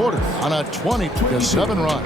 quarter on a 20-7 run.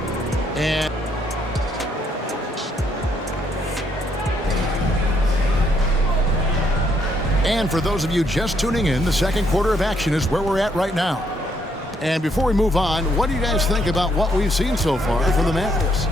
And for those of you just tuning in, the second quarter of action is where we're at right now. And before we move on, what do you guys think about what we've seen so far from the Mavericks?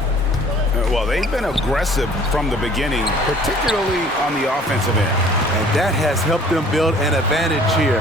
Well, they've been aggressive from the beginning, particularly on the offensive end. And that has helped them build an advantage here,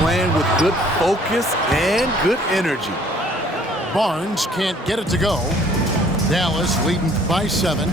playing with good focus and good energy. Barnes can't get it to go. Dallas leading by 7.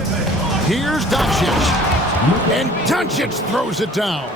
Here's Doncic. And Doncic throws it down.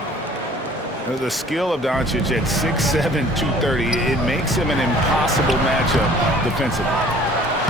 The skill of Doncic at 6'7", 230, it makes him an impossible matchup defensively.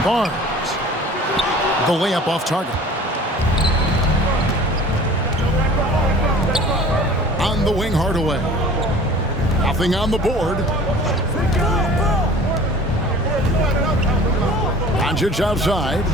Barnes, the layup off target. On the wing, Hardaway. Nothing on the board. Doncic outside.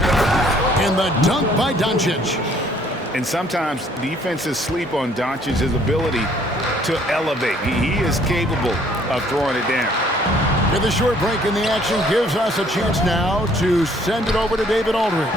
And the dunk by Doncic. And sometimes defenses sleep on Doncic's ability to elevate. He is capable of throwing it down. With a short break in the action gives us a chance now to send it over to David Aldridge.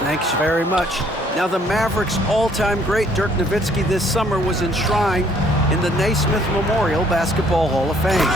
Thanks very much. Now the Mavericks' all-time great Dirk Nowitzki this summer was enshrined in the Naismith Memorial Basketball Hall of Fame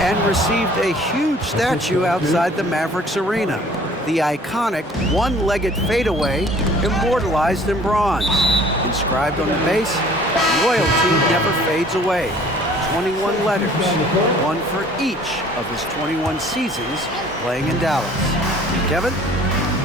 and received a huge statue outside the Mavericks arena. The iconic one-legged fadeaway immortalized in bronze. Inscribed on the base, loyalty never fades away. 21 letters, one for each of his 21 seasons playing in Dallas. Kevin?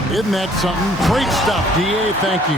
Isn't that something? Great stuff, D.A. Thank you.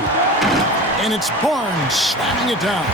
And it's Barnes slamming it down.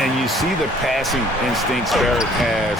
And you see the passing instincts Barrett has.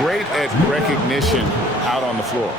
Great at recognition out on the floor.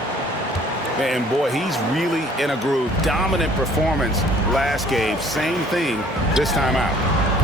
And boy, he's really in a groove. Dominant performance last game. Same thing this time out.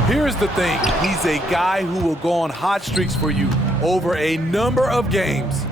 Here's the thing. He's a guy who will go on hot streaks for you over a number of games.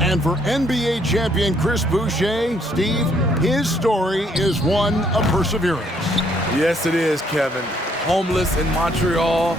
And for NBA champion Chris Boucher, Steve, his story is one of perseverance. Yes, it is, Kevin. Homeless in Montreal,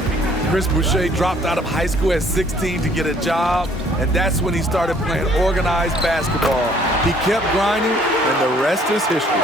Chris Boucher dropped out of high school at 16 to get a job, and that's when he started playing organized basketball. He kept grinding, and the rest is history.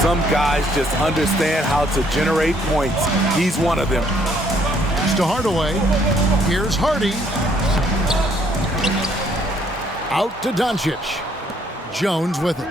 Some guys just understand how to generate points. He's one of them. To Hardaway. Here's Hardy. Out to Doncic. Jones with it.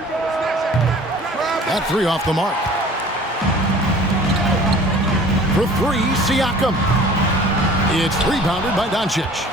That three off the mark. For 3, Siakam. It's rebounded by Doncic.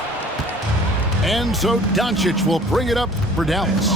And so Doncic will bring it up for Dallas.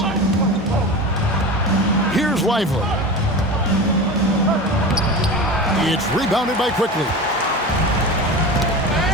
Here's Lively. It's rebounded by Quickly.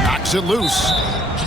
Knocks it loose.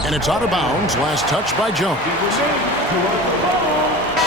And it's out of bounds. Last touch by Jones.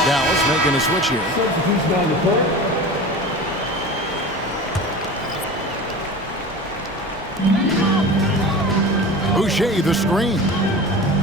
Dallas making a switch here. Boucher the screen.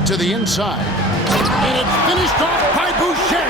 To the inside. And it's finished off by Boucher.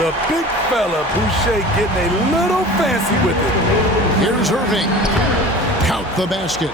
The big fella, Boucher, getting a little fancy with it. Here's Irving. Count the basket.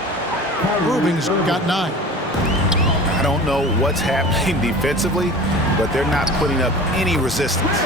Irving's got 9. I don't know what's happening defensively, but they're not putting up any resistance.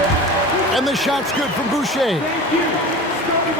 And the shot's good from Boucher.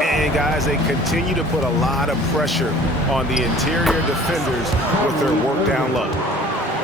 And guys, they continue to put a lot of pressure on the interior defenders with their work down low.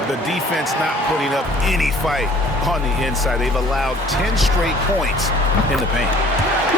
The defense not putting up any fight on the inside. They've allowed 10 straight points in the paint.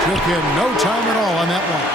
Took him no time at all on that one.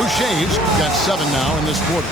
Boucher's got 7 now in this quarter.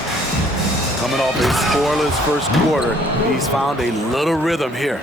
Coming off a scoreless first quarter, he's found a little rhythm here.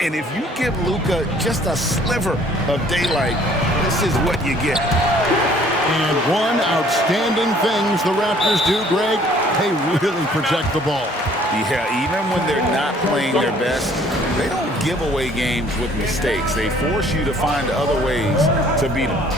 And if you give Luka just a sliver of daylight, this is what you get. And one outstanding things the Raptors do, Greg, they really protect the ball. Yeah, even when they're not playing their best, they don't give away games with mistakes. They force you to find other ways to beat them.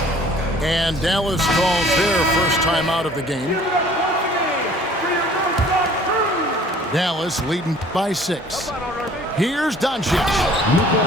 And Dallas calls their first time out of the game. Dallas leading by 6. Here's Doncic.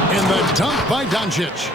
And the dunk by Doncic.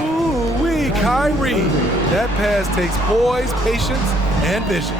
Ooh-wee, Kyrie. That pass takes poise, patience, and vision.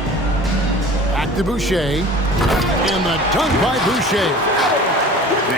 Back to Boucher. And the dunk by Boucher.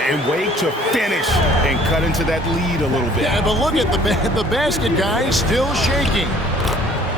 And wait to finish and cut into that lead a little bit. Yeah, but look at the basket, guys, still shaking.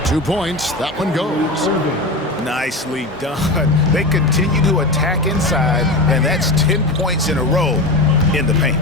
2 points. That one goes. Nicely done. They continue to attack inside, and that's 10 points in a row in the paint.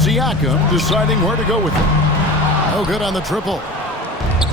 Siakam deciding where to go with it. No good on the triple.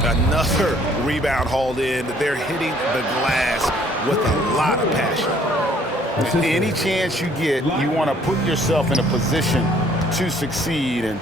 Another rebound hauled in. They're hitting the glass with a lot of passion. Any chance you get, you want to put yourself in a position to succeed, and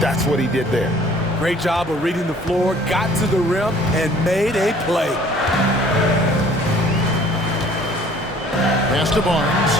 that's what he did there. Great job of reading the floor, got to the rim, and made a play. Pass to Barnes.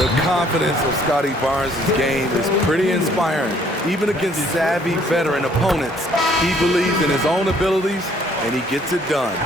The confidence of Scotty Barnes' game is pretty inspiring. Even against savvy veteran opponents, he believes in his own abilities, and he gets it done.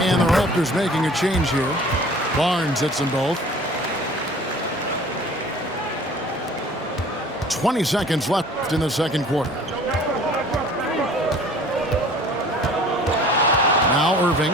And the Raptors making a change here. Barnes hits them both. 20 seconds left in the second quarter. Now Irving.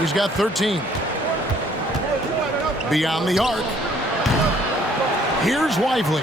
He's got 13. Beyond the arc. Here's Lively.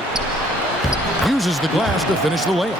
Uses the glass to finish the layup.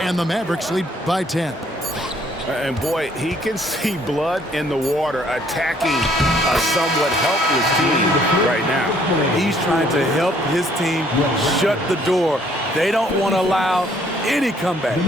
And the Mavericks lead by 10. And boy, he can see blood in the water attacking a somewhat helpless team right now. He's trying to help his team shut the door. They don't want to allow any comebacks.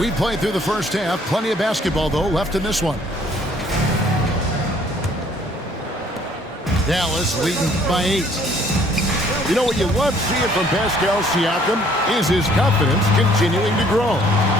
We played through the first half. Plenty of basketball, though, left in this one. Dallas leading by 8. You know what you love seeing from Pascal Siakam is his confidence continuing to grow.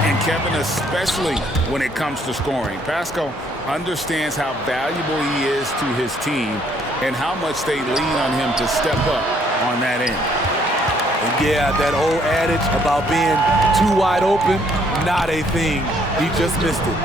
And Kevin, especially when it comes to scoring. Pascal understands how valuable he is to his team and how much they lean on him to step up on that end. And yeah, that old adage about being too wide open, not a thing. He just missed it.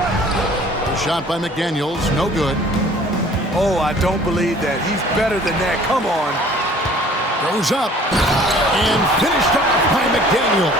Shot by McDaniels, no good. Oh, I don't believe that. He's better than that. Come on. Goes up and finished off by McDaniel.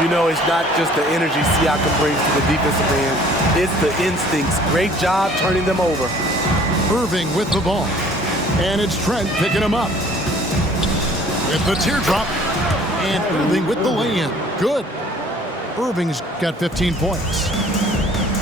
You know, it's not just the energy Siakam brings to the defensive end. It's the instincts. Great job turning them over. Irving with the ball. And it's Trent picking him up. With the teardrop. And Irving with the lay-in. Good. Irving's got 15 points.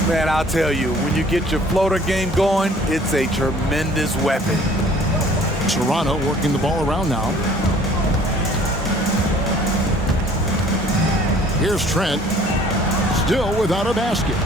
Man, I'll tell you, when you get your floater game going, it's a tremendous weapon. Toronto working the ball around now. Here's Trent. Still without a basket.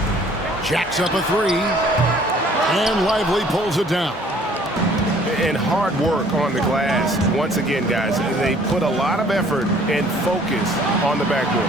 Jacks up a three. And Lively pulls it down. And hard work on the glass. Once again, guys, they put a lot of effort and focus on the backboard.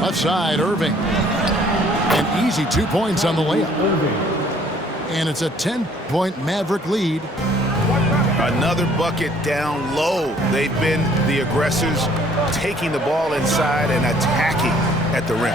Left side, Irving. An easy 2 points on the layup. And it's a 10-point Maverick lead. Another bucket down low. They've been the aggressors, taking the ball inside and attacking at the rim.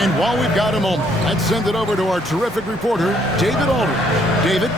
And while we've got a moment, let's send it over to our terrific reporter, David Aldridge. David?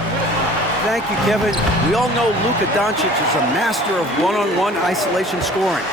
Thank you, Kevin. We all know Luka Doncic is a master of one-on-one isolation scoring.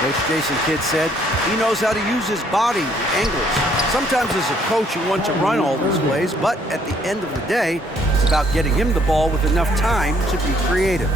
Coach Jason Kidd said he knows how to use his body, angles. Sometimes as a coach you want to run all those plays, but at the end of the day, it's about getting him the ball with enough time to be creative.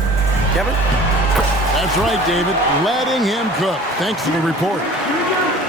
Kevin? That's right, David. Letting him cook. Thanks for the report.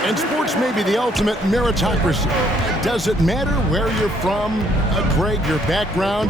And sports may be the ultimate meritocracy. Does it matter where you're from, Greg, your background?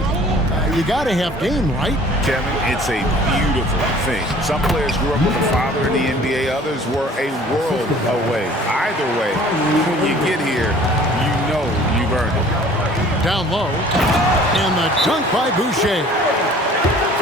You got to have game, right? Kevin, it's a beautiful thing. Some players grew up with a father in the NBA. Others were a world away. Either way, when you get here, you know you've earned it. Down low. And the dunk by Boucher.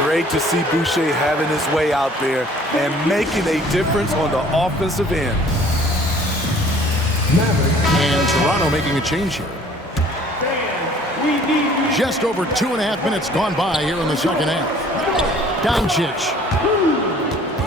Great to see Boucher having his way out there and making a difference on the offensive end. And Toronto making a change here. Just over 2.5 minutes gone by here in the second half. Doncic.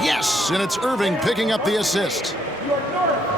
Yes, and it's Irving picking up the assist.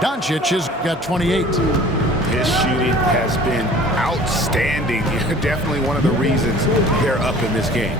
Doncic has got 28. His shooting has been outstanding. Definitely one of the reasons they're up in this game.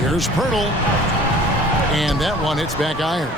Here's Pirtle. And that one hits back iron.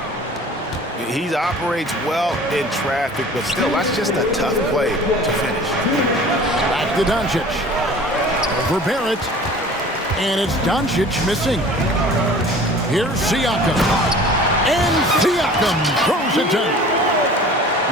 He operates well in traffic, but still, that's just a tough play to finish. Back to Doncic. Over Barrett. And it's Doncic missing. Here's Siakam. And Siakam throws it down.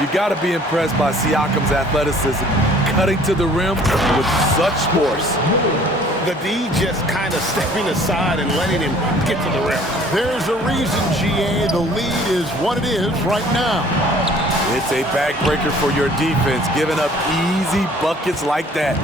You got to be impressed by Siakam's athleticism, cutting to the rim with such force. The D just kind of stepping aside and letting him get to the rim. There's a reason, GA. The lead is what it is right now. It's a backbreaker for your defense, giving up easy buckets like that.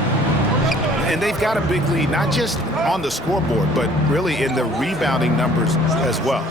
And they've got a big lead, not just on the scoreboard, but really in the rebounding numbers as well.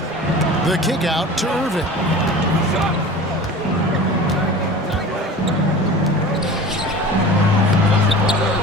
The kick out to Irving.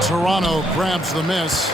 Toronto grabs the miss.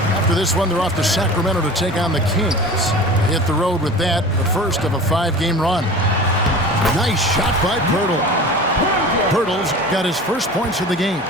After this one, they're off to Sacramento to take on the Kings. They hit the road with that, the first of a 5-game run. Nice shot by Poeltl. Poeltl's got his first points of the game.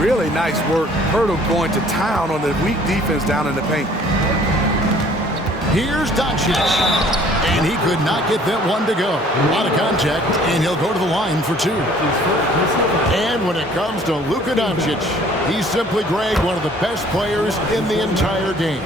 Really nice work. Poeltl going to town on the weak defense down in the paint. Here's Doncic. And he could not get that one to go. A lot of contact, and he'll go to the line for 2. And when it comes to Luka Doncic, he's simply, Greg, one of the best players in the entire game.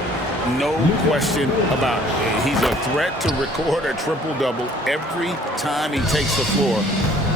No question about it. He's a threat to record a triple-double every time he takes the floor.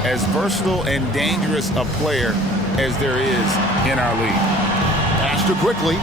As versatile and dangerous a player as there is in our league. Pass to quickly.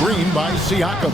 Green by Siakam.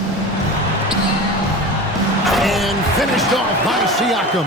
And finished off by Siakam.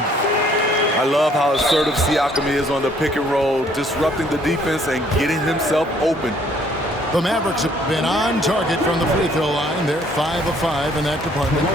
I love how assertive Siakam is on the pick and roll, disrupting the defense and getting himself open. The Mavericks have been on target from the free throw line. They're 5 of 5 in that department.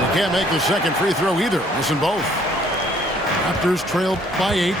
They can't make the second free throw either. Missing both. Raptors trail by 8.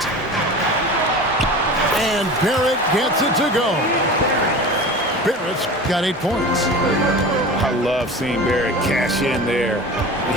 And Barrett gets it to go. Barrett's got 8 points. I love seeing Barrett cash in there.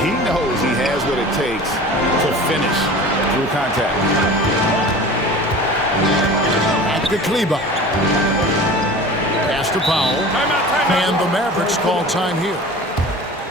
He knows he has what it takes to finish through contact. Back to Kleber. Pass to Powell. And the Mavericks call time here.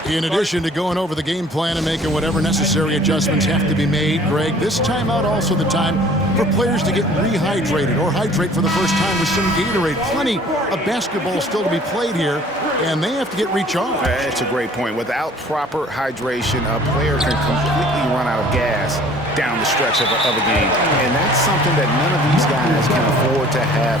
In addition to going over the game plan and making whatever necessary adjustments have to be made, Greg, this timeout also the time for players to get rehydrated or hydrate for the first time with some Gatorade. Plenty of basketball still to be played here, and they have to get recharged. That's a great point. Without proper hydration, a player can completely run out of gas down the stretch of a game. And that's something that none of these guys can afford to have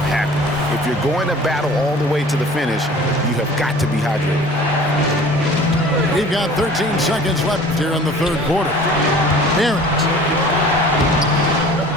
happen. If you're going to battle all the way to the finish, you have got to be hydrated. We've got 13 seconds left here in the third quarter. Barrett.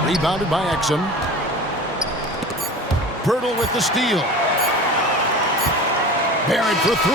Rebounded by Exum. Poeltl with the steal. Barrett for 3.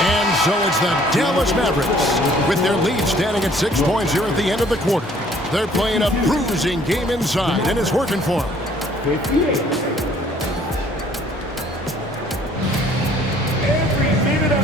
And so it's the Dallas Mavericks with their lead standing at 6 points here at the end of the quarter. They're playing a bruising game inside, and it's working for them.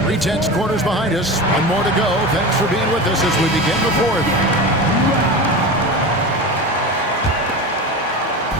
3/10 quarters behind us. One more to go. Thanks for being with us as we begin the fourth.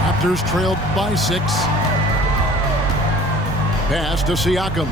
Raptors trailed by 6. Pass to Siakam.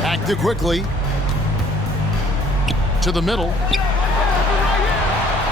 Back to quickly. To the middle.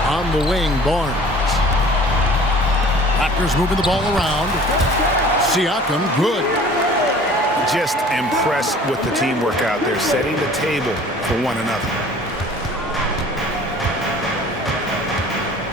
On the wing, Barnes. Raptors moving the ball around. Siakam, good. Just impressed with the teamwork out there, setting the table for one another.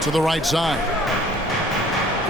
To the right side.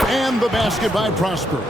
And the basket by Prosper.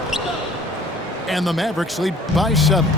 And the Mavericks lead by 7.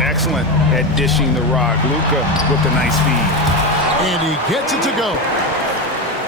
Excellent at dishing the rock. Luka with the nice feed. And he gets it to go.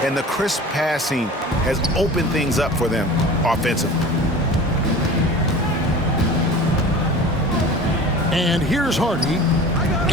And the crisp passing has opened things up for them offensively. And here's Hardy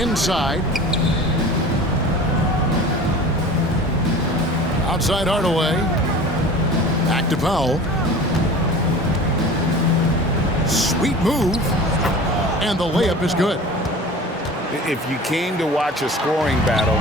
inside. Outside Hardaway. Back to Powell. Sweet move. And the layup is good. If you came to watch a scoring battle,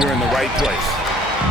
you're in the right place.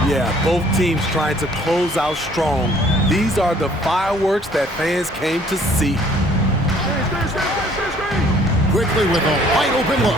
Yeah, both teams trying to close out strong. These are the fireworks that fans came to see. Quickly with a wide open look.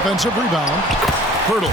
Offensive rebound. Pirtle.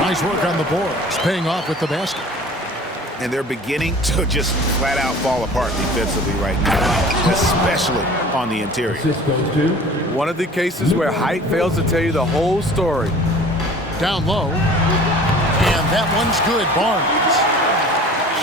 Nice work on the boards, paying off with the basket. And they're beginning to just flat out fall apart defensively right now, especially on the interior. One of the cases where height fails to tell you the whole story. Down low. And that one's good, Barnes.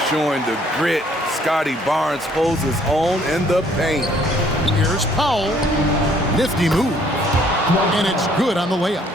Showing the grit, Scotty Barnes holds his own in the paint. Here's Powell. Nifty move. And it's good on the layup.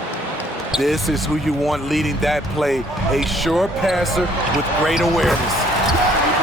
This is who you want leading that play, a sure passer with great awareness.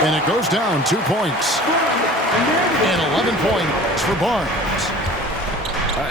And it goes down 2 points. And 11 points for Barnes.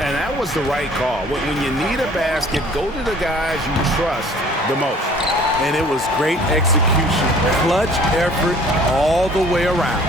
And that was the right call. When you need a basket, go to the guys you trust the most. And it was great execution, clutch effort all the way around.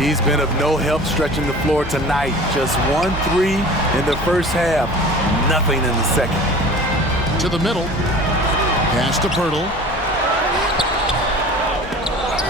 He's been of no help stretching the floor tonight. Just 1 3 in the first half, nothing in the second. To the middle. Pass to Pirtle.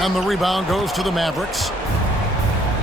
And the rebound goes to the Mavericks.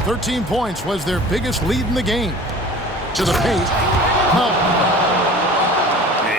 13 points was their biggest lead in the game. To the paint.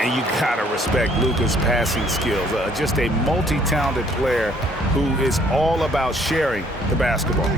And you gotta respect Luka's passing skills. Just a multi-talented player who is all about sharing the basketball.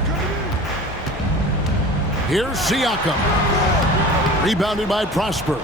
Here's Siakam. Rebounded by Prosper.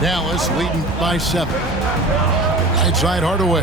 Dallas leading by 7. Right side Hardaway.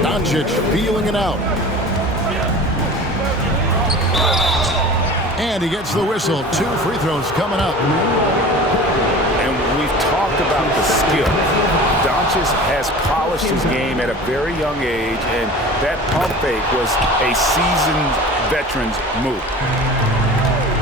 Doncic feeling it out. And he gets the whistle. 2 free throws coming up. And we've talked about the skill. Doncic has polished his game at a very young age, and that pump fake was a seasoned veteran's move.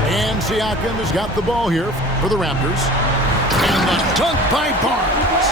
And Siakam has got the ball here for the Raptors. And the dunk by Barnes.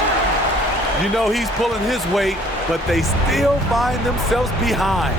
You know he's pulling his weight, but they still find themselves behind.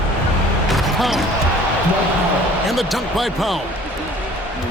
And the dunk by Powell.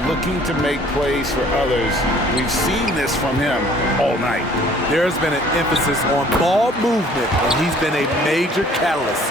Looking to make plays for others. We've seen this from him all night. There's been an emphasis on ball movement, and he's been a major catalyst.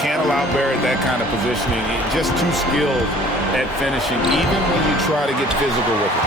Can't allow Barrett that kind of positioning. Just too skilled at finishing, even when you try to get physical with it.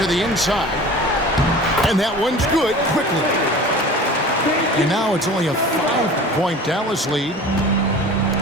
To the inside. And that one's good quickly. And now it's only a 5-point Dallas lead.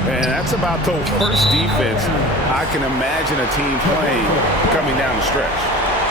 And that's about the worst defense I can imagine a team playing coming down the stretch.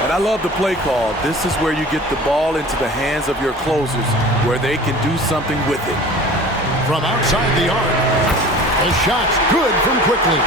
And I love the play call. This is where you get the ball into the hands of your closers, where they can do something with it. From outside the arc. The shot's good from quickly.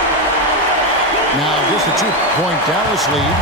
Now just a 2-point Dallas lead.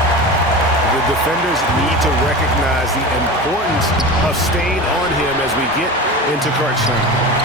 The defenders need to recognize the importance of staying on him as we get into crunch time.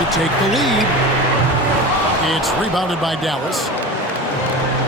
To take the lead. It's rebounded by Dallas.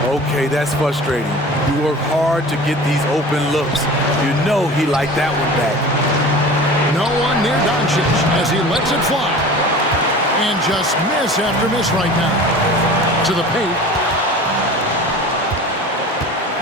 Okay, that's frustrating. You work hard to get these open looks. You know he liked that one back. No one near Doncic as he lets it fly. And just miss after miss right now. To the paint.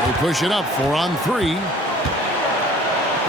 They push it up 4 on 3.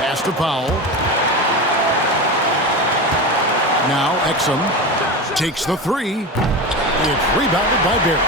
Pass to Powell. Now Exum takes the 3. It's rebounded by Barrett.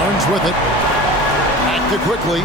Barnes with it. Back to quickly.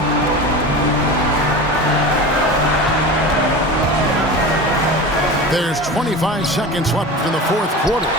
There's 25 seconds left in the 4th quarter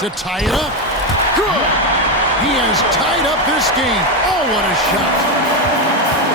to tie it up. Good! He has tied up this game. Oh, what a shot.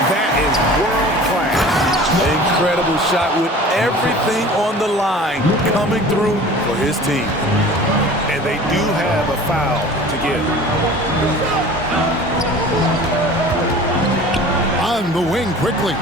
That is world-class. Incredible shot with everything on the line coming through for his team. And they do have a foul to give. On the wing quickly.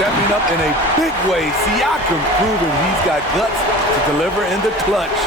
Stepping up in a big way, Siakam proving he's got guts to deliver in the clutch.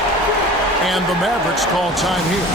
And the Mavericks call time here.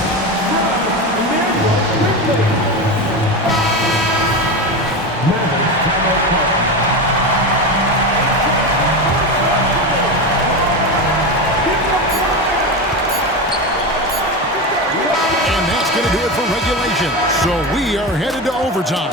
And that's going to do it for regulation. So we are headed to overtime.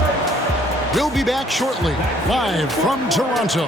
We'll be back shortly, live from Toronto.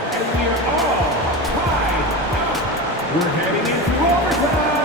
We're heading into overtime.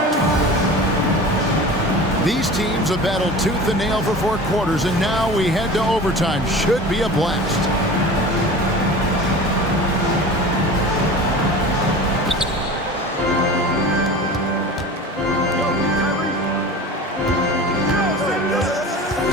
These teams have battled tooth and nail for 4 quarters, and now we head to overtime. Should be a blast.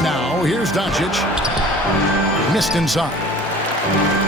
Now, here's Doncic. Missed inside.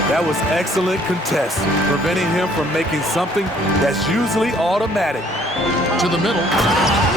That was excellent contest, preventing him from making something that's usually automatic. To the middle.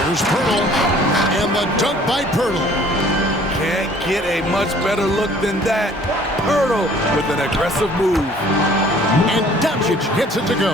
Here's Pirtle. And the dunk by Pirtle. Can't get a much better look than that. Pirtle with an aggressive move. And Doncic gets it to go.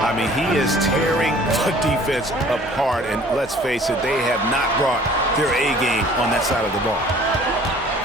I mean, he is tearing the defense apart. And let's face it, they have not brought their A game on that side of the ball.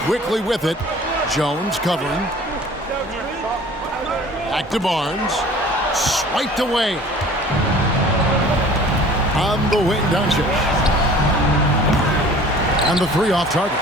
Quickly with it. Jones covering. Back to Barnes. Swiped away. On the wing, Doncic. And the 3 off target.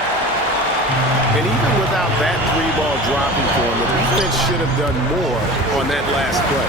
And even without that 3-ball dropping for him, the defense should have done more on that last play.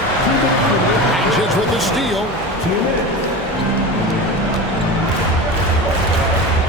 Doncic with the steal.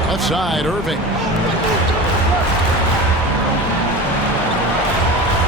Left side, Irving.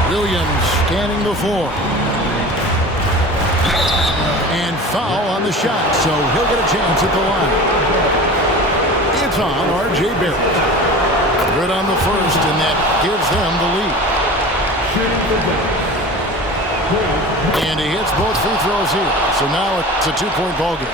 Williams scanning the floor. And foul on the shot, so he'll get a chance at the line. It's on R.J. Barrett. Good on the first, and that gives them the lead. And he hits both free throws here, so now it's a 2-point ball game.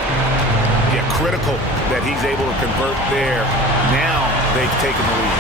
Yeah, critical that he's able to convert there. Now they've taken the lead.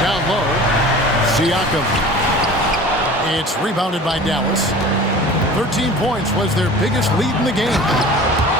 Down low, Siakam. It's rebounded by Dallas. 13 points was their biggest lead in the game.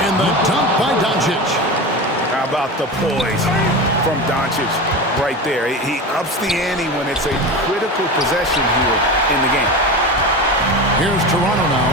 And the dunk by Doncic. How about the poise from Doncic right there? He ups the ante when it's a critical possession here in the game. Here's Toronto now.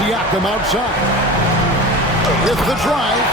Siakam outside. With the drive.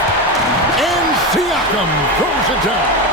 And Siakam throws it down.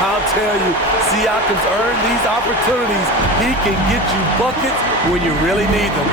I'll tell you, Siakam's earned these opportunities. He can get you buckets when you really need them.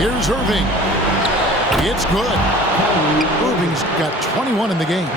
Here's Irving. It's good. Irving's got 21 in the game.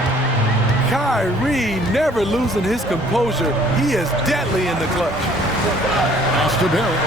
Kyrie never losing his composure. He is deadly in the clutch. Pass to Barrett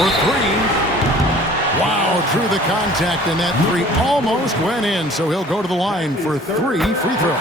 for 3. Wow, through the contact, and that 3 almost went in, so he'll go to the line for 3 free throws.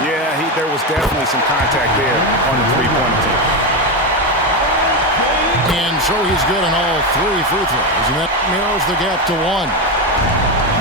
Yeah, there was definitely some contact there on the three-point attempt. And so he's good on all 3 free throws, and that narrows the gap to 1.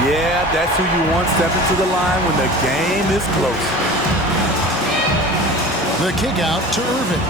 Yeah, that's who you want stepping to the line when the game is close. The kick out to Irving.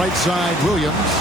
Right side, Williams.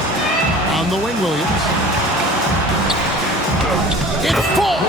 On the wing, Williams. It falls!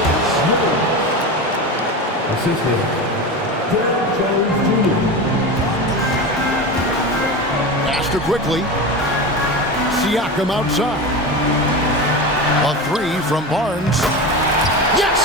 Faster quickly. Siakam outside. A 3 from Barnes. Yes!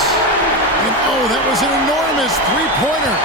And oh, that was an enormous 3-pointer.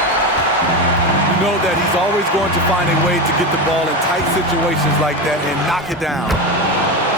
You know that he's always going to find a way to get the ball in tight situations like that and knock it down.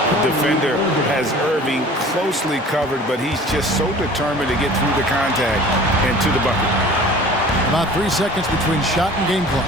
The defender has Irving closely covered, but he's just so determined to get through the contact and to the bucket. About 3 seconds between shot and game clock.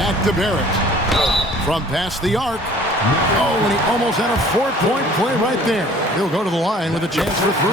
Back to Barrett. From past the arc. Oh, and he almost had a 4-point play right there. He'll go to the line with a chance for 3.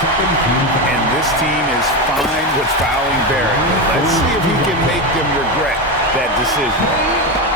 And this team is fine with fouling Barrett. Let's see if he can make them regret that decision.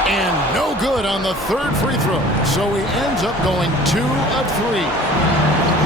And no good on the 3rd free throw. So he ends up going 2 of 3.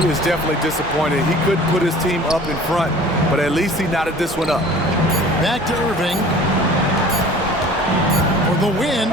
He was definitely disappointed. He couldn't put his team up in front, but at least he knotted this one up. Back to Irving. For the win.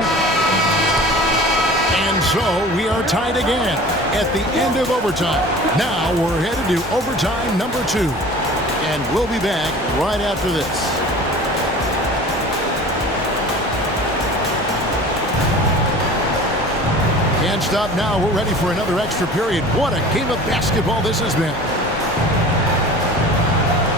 And so we are tied again at the end of overtime. Now we're headed to overtime number 2. And we'll be back right after this. Can't stop now. We're ready for another extra period. What a game of basketball this has been.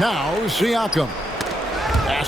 Now Siakam.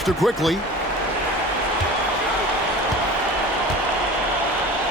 to quickly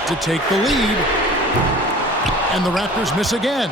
to take the lead. And the Raptors miss again.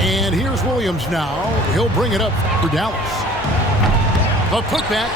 And here's Williams now. He'll bring it up for Dallas. The putback.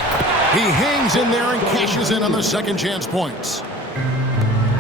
He hangs in there and cashes in on the second chance points.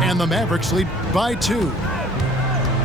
And the Mavericks lead by 2.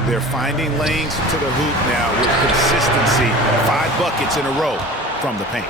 They're finding lanes to the hoop now with consistency. 5 buckets in a row from the paint.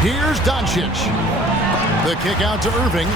Here's Doncic. The kick out to Irving.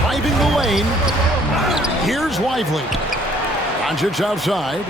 Driving the lane. Here's Lively. Doncic outside.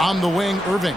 On the wing, Irving.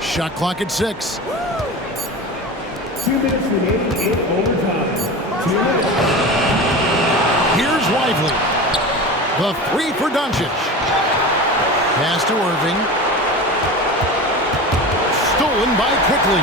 Shot clock at 6. 2 minutes remaining in overtime. 2 minutes. Here's Lively. The 3 for Doncic. Pass to Irving. Stolen by Quickly.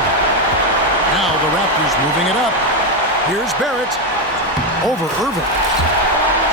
Now the Raptors moving it up. Here's Barrett. Over Irving.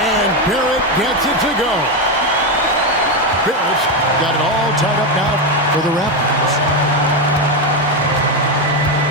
And Barrett gets it to go. Barrett's got it all tied up now for the Raptors.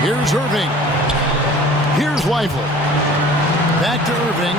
Here's Irving. Here's Lively. Back to Irving.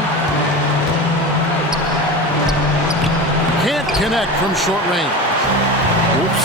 Can't connect from short range. Oops.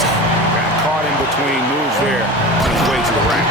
Got caught in between moves there on his way to the rack.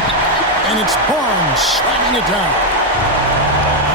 And it's Barnes slamming it down.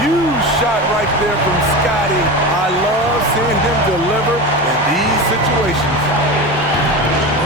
Huge shot right there from Scotty. I love seeing him deliver in these situations.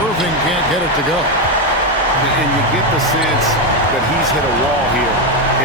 Irving can't get it to go. And you get the sense that he's hit a wall here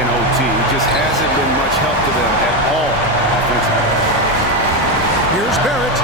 in OT. It just hasn't been much help to them at all offensively. Here's Barrett.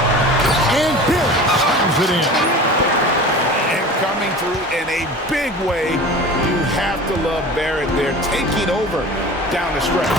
And Barrett slams it in. And coming through in a big way, you have to love Barrett there, taking over down the stretch.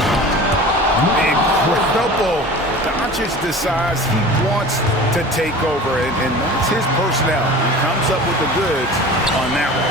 Incredible. Doncic decides he wants to take over, and that's his personnel. He comes up with the goods on that one.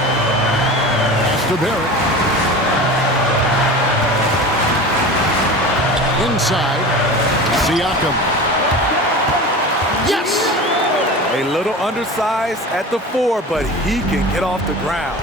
Pass to Barrett. Inside. Siakam. Yes! A little undersized at the 4, but he can get off the ground.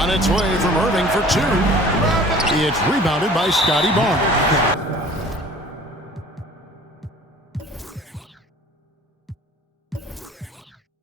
On its way from Irving for 2. It's rebounded by Scotty Barnes.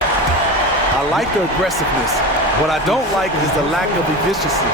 I like the aggressiveness. What I don't like is the lack of efficiency.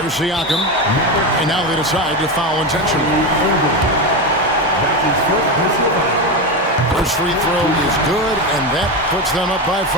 Here's Siakam. And now they decide to foul intentionally. First free throw is good, and that puts them up by 5.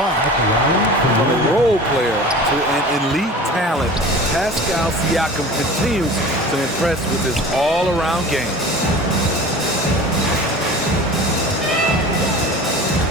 From a role player to an elite talent, Pascal Siakam continues to impress with his all-around game.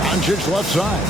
Doncic left side.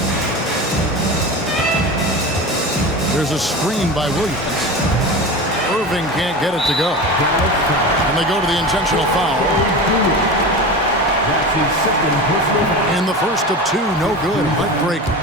There's a screen by Williams. Irving can't get it to go. And they go to the intentional foul. That's his second personal foul. In the first of 2, no good. Heartbreaker.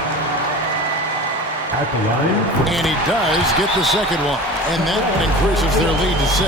At the line. And he does get the second one. And that increases their lead to 6.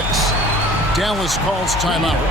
Dallas calls timeout.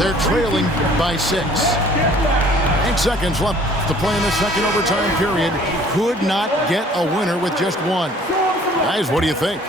They're trailing by 6. 8 seconds left to play in the second overtime period. Could not get a winner with just 1. Guys, what do you think?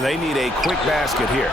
They need a quick basket here.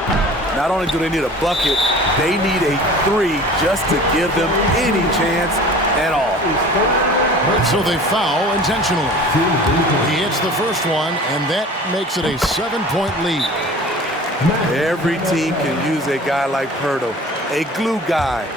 Not only do they need a bucket, they need a 3 just to give them any chance at all. So they foul intentionally. He hits the first one, and that makes it a 7-point lead. Every team can use a guy like Pirtle, a glue guy.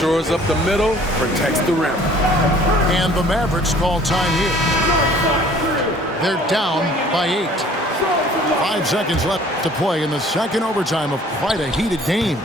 Shores up the middle, protects the rim. And the Mavericks call time here. They're down by 8. 5 seconds left to play in the second overtime of quite a heated game.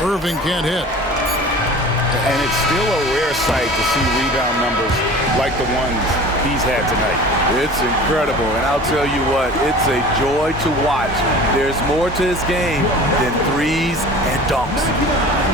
Irving can't hit. And it's still a rare sight to see rebound numbers like the ones he's had tonight. It's incredible, and I'll tell you what, it's a joy to watch. There's more to his game than threes and dunks.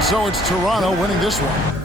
So it's Toronto winning this one.